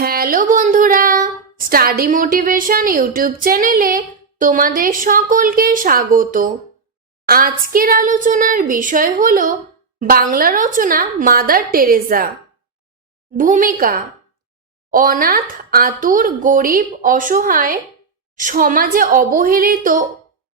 Hello বন্ধুরা, study motivation YouTube চ্যানেলে তোমাদের সকলকে স্বাগত। আজকের আলোচনার বিষয় হলো বাংলা রচনা মাদার টেরেসা। ভূমিকা: অনাথ, আতুর, গরিব, অসহায়, সমাজে অবহেলিত,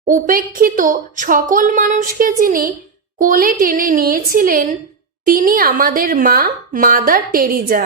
উপেক্ষিত সকল মানুষকে যিনি কোলে টেনে নিয়েছিলেন তিনি আমাদের মা মাদার টেরেসা।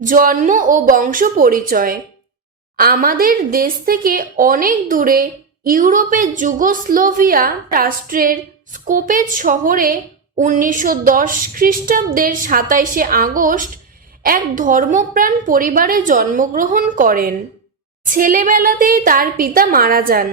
জন্ম ও বংশ পরিচয়: আমাদের দেশ থেকে অনেক দূরে ইউরোপের যুগোস্লোভিয়া রাষ্ট্রের স্কোপেজ শহরে 1910 খ্রিস্টাব্দের 27শে আগস্ট এক ধর্মপ্রাণ পরিবারে জন্মগ্রহণ করেন। ছেলেবেলাতেই তার পিতা মারা যান।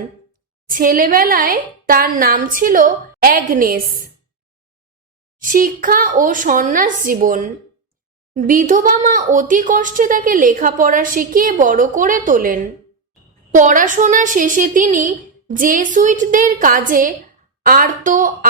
ছেলেবেলায় তার নাম ছিল অ্যাগনেস। শিক্ষা ও সন্ন্যাস জীবন: বিধবা মা অতি কষ্টে তাকে লেখাপড়া শিখিয়ে বড় করে তোলেন। পড়াশোনা শেষে তিনি জেসুইটদের কাজে আর্ত,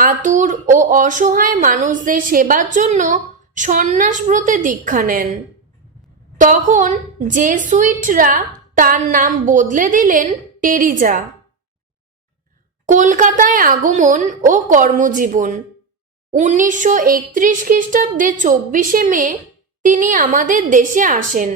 আতুর ও অসহায় মানুষদের সেবার জন্য সন্ন্যাসব্রতে দীক্ষা নেন। তখন জেসুইটরা তার নাম বদলে দিলেন টেরেসা। কলকাতায় আগমন ও কর্মজীবন: 1931 খ্রিস্টাব্দে 24শে মে তিনি আমাদের দেশে আসেন।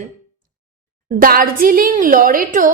দার্জিলিং লরেটো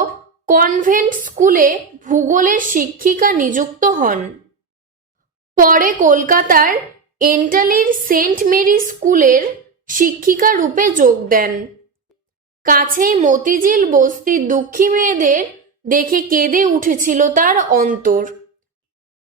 কনভেন্ট স্কুলে ভূগোলের শিক্ষিকা নিযুক্ত হন। পরে কলকাতার এন্টালির সেন্ট মেরি স্কুলের শিক্ষিকা রূপে যোগ দেন। কাছেই মতিঝিল বস্তির দুঃখী মেয়েদের দেখে কেঁদে উঠেছিল তার অন্তর।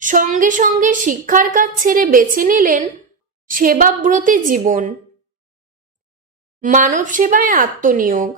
সঙ্গে সঙ্গে শিক্ষার কাজ ছেড়ে বেছে নিলেন সেবাব্রতী জীবন। মানব সেবায় আত্মনিয়োগ: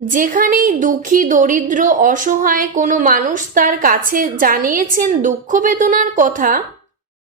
যেখানেই দুঃখী, দরিদ্র, অসহায় কোনো মানুষ তার কাছে জানিয়েছেন দুঃখ বেদনার কথা,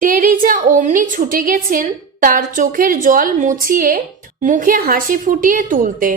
টেরেসা অমনি ছুটে গেছেন তার চোখের জল মুছিয়ে মুখে হাসি ফুটিয়ে তুলতে।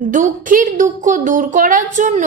দুঃখীর দুঃখ দূর করার জন্য,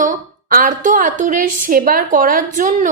আর্ত আতুরের সেবা করার জন্য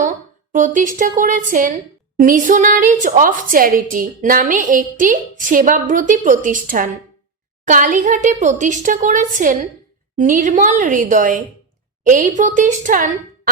প্রতিষ্ঠা করেছেন মিশনারিজ অফ চ্যারিটি নামে একটি সেবাব্রতী প্রতিষ্ঠান। কালীঘাটে প্রতিষ্ঠা করেছেন নির্মল হৃদয়। এই প্রতিষ্ঠান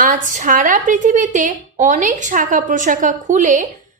আজ সারা পৃথিবীতে অনেক শাখা প্রশাখা খুলে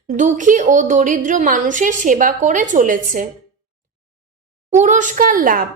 দুঃখী ও দরিদ্র মানুষের সেবা করে চলেছে। পুরস্কার লাভ: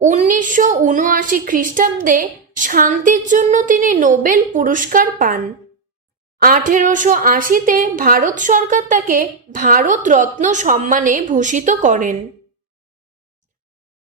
1979 খ্রিস্টাব্দে শান্তির জন্য তিনি নোবেল পুরস্কার পান। 1880-তে ভারত সরকার তাকে ভারত রত্ন সম্মানে ভূষিত করেন।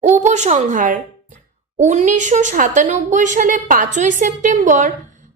উপসংহার: 1997 সালে 5ই সেপ্টেম্বর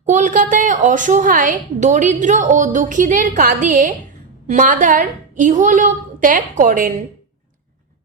কলকাতায় অসহায়, দরিদ্র ও দুঃখীদের কাঁদিয়ে মাদার ইহলোক ত্যাগ করেন।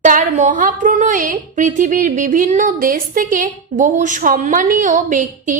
তার মহাপ্রণয়ে পৃথিবীর বিভিন্ন দেশ থেকে বহু সম্মানীয় ব্যক্তি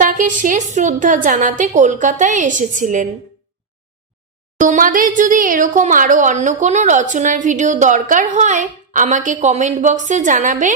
তাকে শেষ শ্রদ্ধা জানাতে কলকাতায় এসেছিলেন। তোমাদের যদি এরকম আরো অন্য কোনো রচনার ভিডিও দরকার হয় আমাকে কমেন্ট বক্সে জানাবে,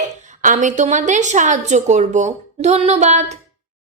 আমি তোমাদের সাহায্য করব। ধন্যবাদ।